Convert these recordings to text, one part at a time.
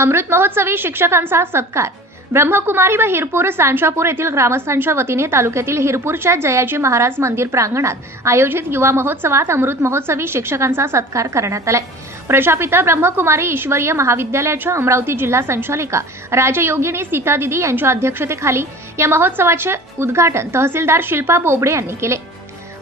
अमृत महोत्सवी शिक्षकांचा सत्कार. ब्रह्मकुमारी व हिरपूर सांचापूर येथील ग्रामस्थांच्या वतीने तालुक्यातील हिरपूरच्या जयाजी महाराज मंदिर प्रांगणात आयोजित युवा महोत्सवात अमृत महोत्सवी शिक्षकांचा सत्कार करण्यात आलाय. प्रजापिता ब्रह्मकुमारी ईश्वरीय महाविद्यालयाच्या अमरावती जिल्हा संचालिका राजयोगिनी सीता दिदी यांच्या अध्यक्षतेखाली या महोत्सवाचे उद्घाटन तहसीलदार शिल्पा बोबडे यांनी केले.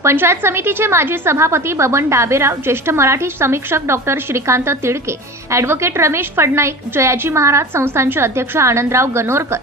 पंचायत समितीचे माजी सभापती बबन डाबेराव, ज्येष्ठ मराठी समीक्षक डॉक्टर श्रीकांत तिडके, ॲडव्होकेट रमेश फडनाईक, जयाजी महाराज संस्थानचे अध्यक्ष आनंदराव गणोरकर,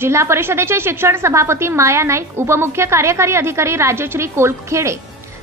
जिल्हा परिषदेचे शिक्षण सभापती माया नाईक, उपमुख्य कार्यकारी अधिकारी राजश्री कोलखेडे,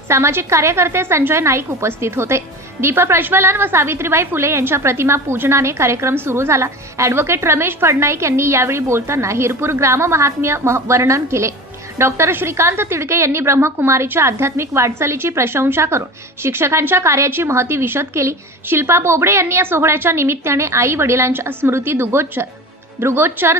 सामाजिक कार्यकर्ते संजय नाईक उपस्थित होते. दीप प्रज्वलन व सावित्रीबाई फुले यांच्या प्रतिमा पूजनाने कार्यक्रम सुरू झाला. ॲडव्होकेट रमेश फडनाईक यांनी यावेळी बोलताना हिरपूर ग्राम महात्म्य वर्णन केले. डॉक्टर श्रीकांत तिडके यांनी ब्रह्मकुमारीच्या आध्यात्मिक वाटचालीची प्रशंसा करून शिक्षकांच्या कार्याची महती विशद केली. शिल्पा बोबडे यांनी या सोहळ्याच्या निमित्ताने आई वडिलांच्या स्मृती दृगोच्चार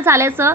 झाल्याचं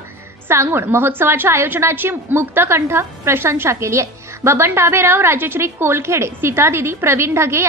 सांगून महोत्सवाच्या आयोजनाची मुक्तकंठ प्रशंसा केली आहे. बबन डाबेराव, राजश्री कोलखेडे, सीता दिदी, प्रवीण ढगे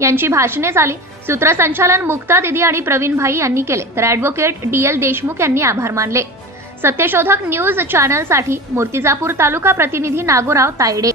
यांची भाषणे झाली. सूत्रसंचालन मुक्ता दिदी आणि प्रवीण भाई यांनी केले, तर ॲडव्होकेट DL देशमुख यांनी आभार मानले. सत्यशोधक न्यूज चॅनलसाठी मूर्तिजापूर तालुका प्रतिनिधी Nagorao Tayde.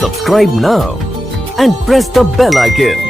Subscribe now and press the bell icon.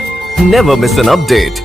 Never miss an update.